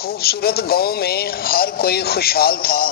خوبصورت گاؤں میں ہر کوئی خوشحال تھا۔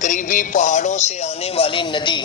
قریبی پہاڑوں سے آنے والی ندی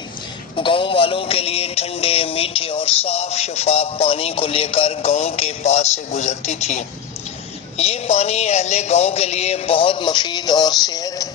گاؤں والوں کے لیے ٹھنڈے، میٹھے اور صاف شفاف پانی کو لے کر گاؤں کے پاس سے گزرتی تھی۔ یہ پانی اہل گاؤں کے لیے بہت مفید اور صحت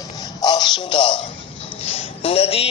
افزا تھا۔ ندی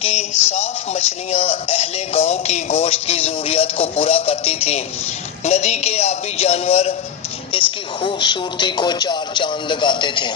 کی صاف مچھلیاں اہل گاؤں کی گوشت کی ضروریات کو پورا کرتی تھیں۔ ندی کے آبی جانور اس کی خوبصورتی کو چار چاند لگاتے تھے۔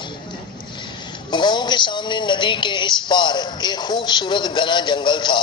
گاؤں کے سامنے ندی کے اس پار ایک خوبصورت گھنا جنگل تھا۔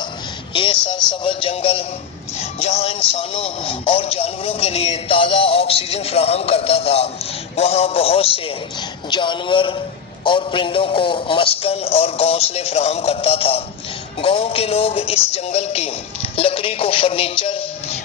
یہ سرسبز جنگل جہاں انسانوں اور جانوروں کے لیے تازہ آکسیجن فراہم کرتا تھا، وہاں بہت سے جانور اور پرندوں کو مسکن اور گھونسلے فراہم کرتا تھا۔ گاؤں کے لوگ اس جنگل کی لکڑی کو فرنیچر،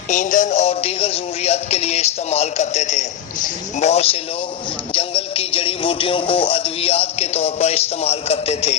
ایندھن اور دیگر ضروریات کے لیے استعمال کرتے تھے۔ بہت سے لوگ جنگل کی جڑی بوٹیوں کو ادویات کے طور پر استعمال کرتے تھے۔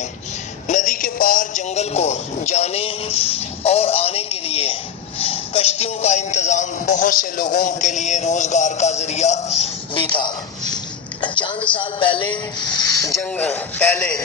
ندی کے پار جنگل کو جانے اور آنے کے لیے کشتیوں کا انتظام بہت سے لوگوں کے لیے روزگار کا ذریعہ بھی تھا۔ چند سال پہلے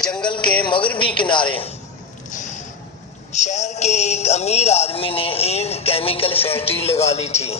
جنگل کے مغربی کنارے شہر کے ایک امیر آدمی نے ایک کیمیکل فیکٹری لگا لی تھی۔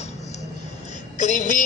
قریبی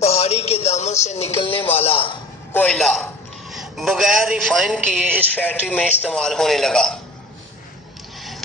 پہاڑی کے دامن سے نکلنے والا کوئلہ بغیر ریفائن کیے اس فیکٹری میں استعمال ہونے لگا،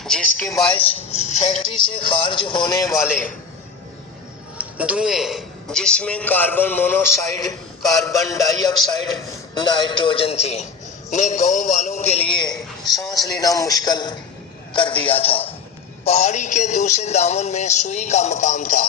جس کے باعث فیکٹری سے خارج ہونے والے دھوئیں، جس میں کاربن مونو آکسائڈ، کاربن ڈائی آکسائڈ، نائٹروجن تھی، نے گاؤں والوں کے لیے سانس لینا مشکل کر دیا تھا۔ پہاڑی کے دوسرے دامن میں سوئی کا مقام تھا،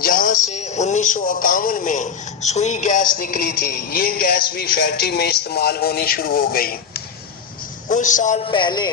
جہاں سے 1951 میں سوئی گیس نکلی تھی۔ یہ گیس بھی فیکٹری میں استعمال ہونی شروع ہو گئی۔ کچھ سال پہلے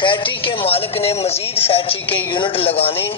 فیکٹری کے مالک نے مزید فیکٹری کے یونٹ لگانے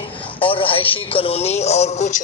اور رہائشی کالونی اور کچھ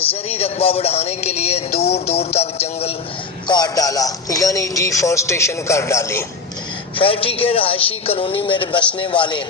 زرعی رقبہ بڑھانے کے لیے دور دور تک جنگل کاٹ ڈالا، یعنی ڈیفارسٹیشن کر ڈالی۔ فیکٹری کے رہائشی کالونی میں بسنے والے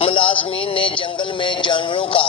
ملازمین نے جنگل میں جانوروں کا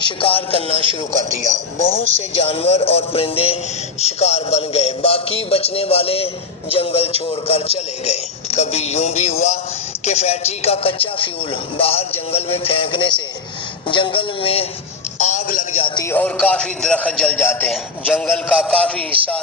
شکار کرنا شروع کر دیا۔ بہت سے جانور اور پرندے شکار بن گئے، باقی بچنے والے جنگل چھوڑ کر چلے گئے۔ کبھی یوں بھی ہوا کہ فیکٹری کا کچا فیول باہر جنگل میں پھینکنے سے جنگل میں آگ لگ جاتی اور کافی درخت جل جاتے۔ جنگل کا کافی حصہ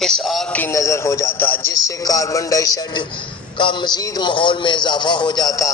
اس آگ کی نذر ہو جاتا، جس سے کاربن ڈائی آکسائڈ کا مزید ماحول میں اضافہ ہو جاتا۔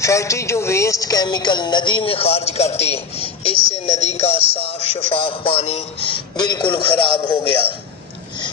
فیکٹری جو ویسٹ کیمیکل ندی میں خارج کرتی، اس سے ندی کا صاف شفاف پانی بالکل خراب ہو گیا۔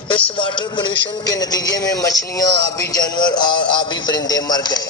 اس واٹر پولیوشن کے نتیجے میں مچھلیاں، آبی جانور اور آبی پرندے مر گئے۔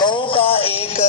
گاؤں کا ایک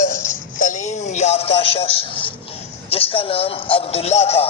تعلیم یافتہ شخص جس کا نام عبداللہ تھا،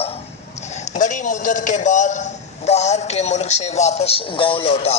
بڑی مدت کے بعد باہر کے ملک سے واپس گاؤں لوٹا۔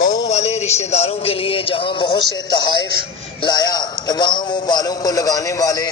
گاؤں والے رشتہ داروں کے لیے جہاں بہت سے تحائف لایا، وہاں وہ بالوں کو لگانے والے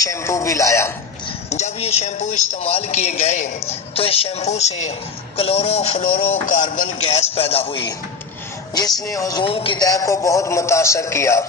شیمپو بھی لایا۔ جب یہ شیمپو استعمال کیے گئے تو اس شیمپو سے کلورو فلورو کاربن گیس پیدا ہوئی، جس نے اوزون کی تہہ کو بہت متاثر کیا۔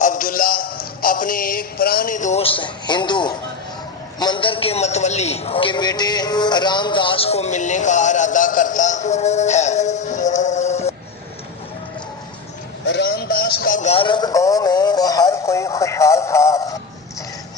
عبداللہ اپنے ایک پرانے دوست ہندو مندر کے متولی کے بیٹے رام داس کو ملنے کا ارادہ کرتا ہے۔ رام داس کا گھر گاؤں میں ہر کوئی خوشحال تھا۔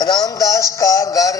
رام داس کا گھر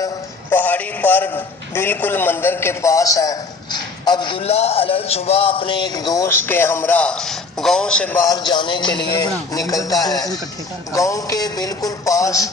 پہاڑی پر بالکل مندر کے پاس ہے۔ عبداللہ الگ صبح اپنے ایک دوست کے ہمراہ گاؤں سے باہر جانے کے لیے نکلتا ہے۔ گاؤں کے بالکل پاس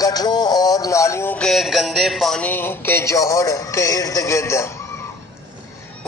گٹروں اور نالیوں کے گندے پانی کے جوہر کے ارد گرد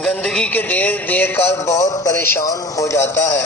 گندگی کے ڈھیر دیکھ کر بہت پریشان ہو جاتا ہے۔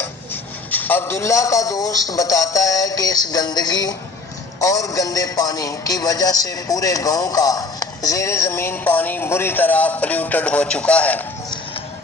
عبداللہ کا دوست بتاتا ہے کہ اس گندگی اور گندے پانی کی وجہ سے پورے گاؤں کا زیر زمین پانی بری طرح پلیوٹڈ ہو چکا ہے۔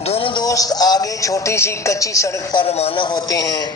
دونوں دوست آگے چھوٹی سی کچی سڑک پر روانہ ہوتے ہیں۔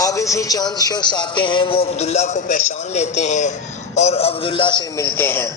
آگے سے چند شخص آتے ہیں، وہ عبداللہ کو پہچان لیتے ہیں اور عبداللہ سے ملتے ہیں،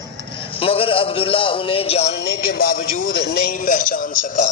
مگر عبداللہ انہیں جاننے کے باوجود نہیں پہچان سکا،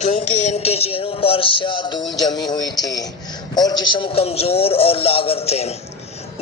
کیونکہ ان کے چہروں پر سیاہ دھول جمی ہوئی تھی اور جسم کمزور اور لاغر تھے۔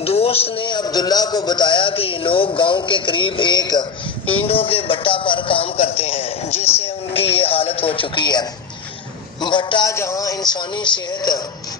دوست نے عبداللہ کو بتایا کہ یہ لوگ گاؤں کے قریب ایک اینٹوں کے بھٹا پر کام کرتے ہیں جس سے ان کی یہ حالت ہو چکی ہے۔ بھٹا جہاں انسانی صحت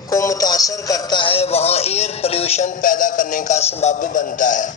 کو متاثر کرتا ہے وہاں ایئر پولیوشن پیدا کرنے کا سبب بنتا ہے۔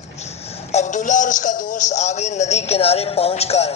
عبداللہ اور اس کا دوست آگے ندی کنارے پہنچ کر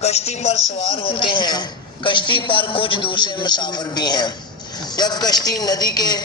کشتی پر سوار ہوتے ہیں۔ کشتی پر کچھ دوسرے مسافر بھی ہیں۔ جب کشتی ندی کے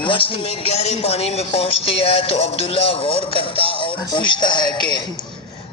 وسط میں گہرے پانی میں پہنچتی ہے تو عبداللہ غور کرتا اور پوچھتا ہے کہ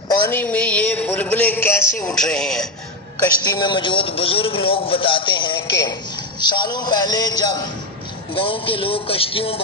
پانی میں یہ بلبلے کیسے اٹھ رہے ہیں۔ کشتی میں موجود بزرگ لوگ بتاتے ہیں کہ سالوں پہلے جب گاؤں کے لوگ کشتیاں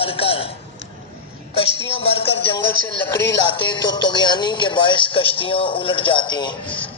بھر کر جنگل سے لکڑی لاتے تو طغیانی کے باعث کشتیاں الٹ جاتی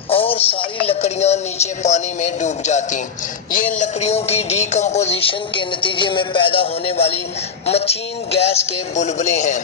اور ساری لکڑیاں نیچے پانی میں ڈوب جاتی۔ یہ لکڑیوں کی ڈی کمپوزیشن کے نتیجے میں پیدا ہونے والی میتھین گیس کے بلبلے ہیں۔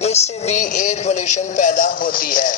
اس سے بھی ایئر پولیوشن پیدا ہوتی ہے۔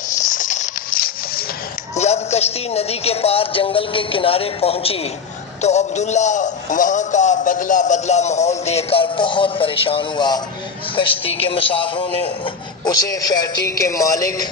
جب کشتی ندی کے پار جنگل کے کنارے پہنچی تو عبداللہ وہاں کا بدلا ماحول دیکھ کر بہت پریشان ہوا۔ کشتی کے مسافروں نے اسے فیکٹری کے مالک،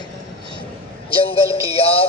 جنگل کی آگ،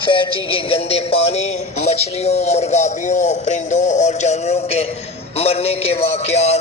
فیکٹری کے گندے پانی، مچھلیوں، مرغابیوں، پرندوں اور جانوروں کے مرنے کے واقعات،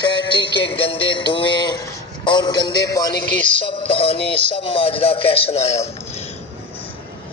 فیکٹری کے گندے دھوئیں اور گندے پانی کی سب کہانی، سب ماجرا کہہ سنایا۔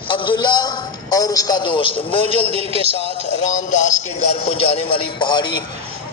عبداللہ اور اس کا دوست بوجھل دل کے ساتھ رام داس کے گھر کو جانے والی پہاڑی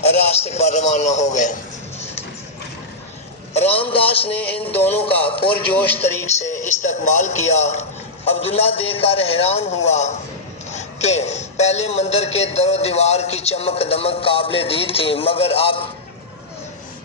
راستے پر روانہ ہو گئے۔ رام داس نے ان دونوں کا پرجوش طریق سے استقبال کیا۔ عبداللہ دیکھ کر حیران ہوا کہ پہلے مندر کے در و دیوار کی چمک دمک قابل دید تھی مگر اب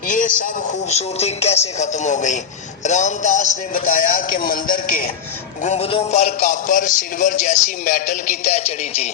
یہ سب خوبصورتی کیسے ختم ہو گئی۔ رام داس نے بتایا کہ مندر کے گنبدوں پر کاپر سلور جیسی میٹل کی تہ چڑھی تھی۔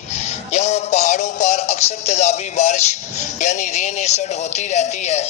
یہاں پہاڑوں پر اکثر تیزابی بارش یعنی رین ایسڈ ہوتی رہتی ہے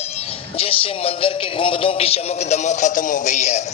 جس سے مندر کے گنبدوں کی چمک دمک ختم ہو گئی ہے۔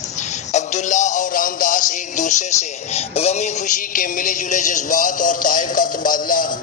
عبداللہ اور رام داس ایک دوسرے سے غمی خوشی کے ملے جلے جذبات اور تحائف کا تبادلہ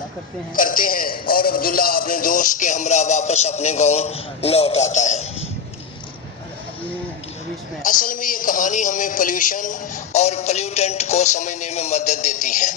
کرتے ہیں اور عبداللہ اپنے دوست کے ہمراہ واپس اپنے گاؤں لوٹ آتا ہے۔ اصل میں یہ کہانی ہمیں پولیوشن اور پولیوٹنٹ کو سمجھنے میں مدد دیتی ہے۔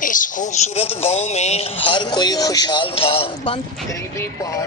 اس خوبصورت گاؤں میں ہر کوئی خوشحال تھا۔ قریبی پہاڑ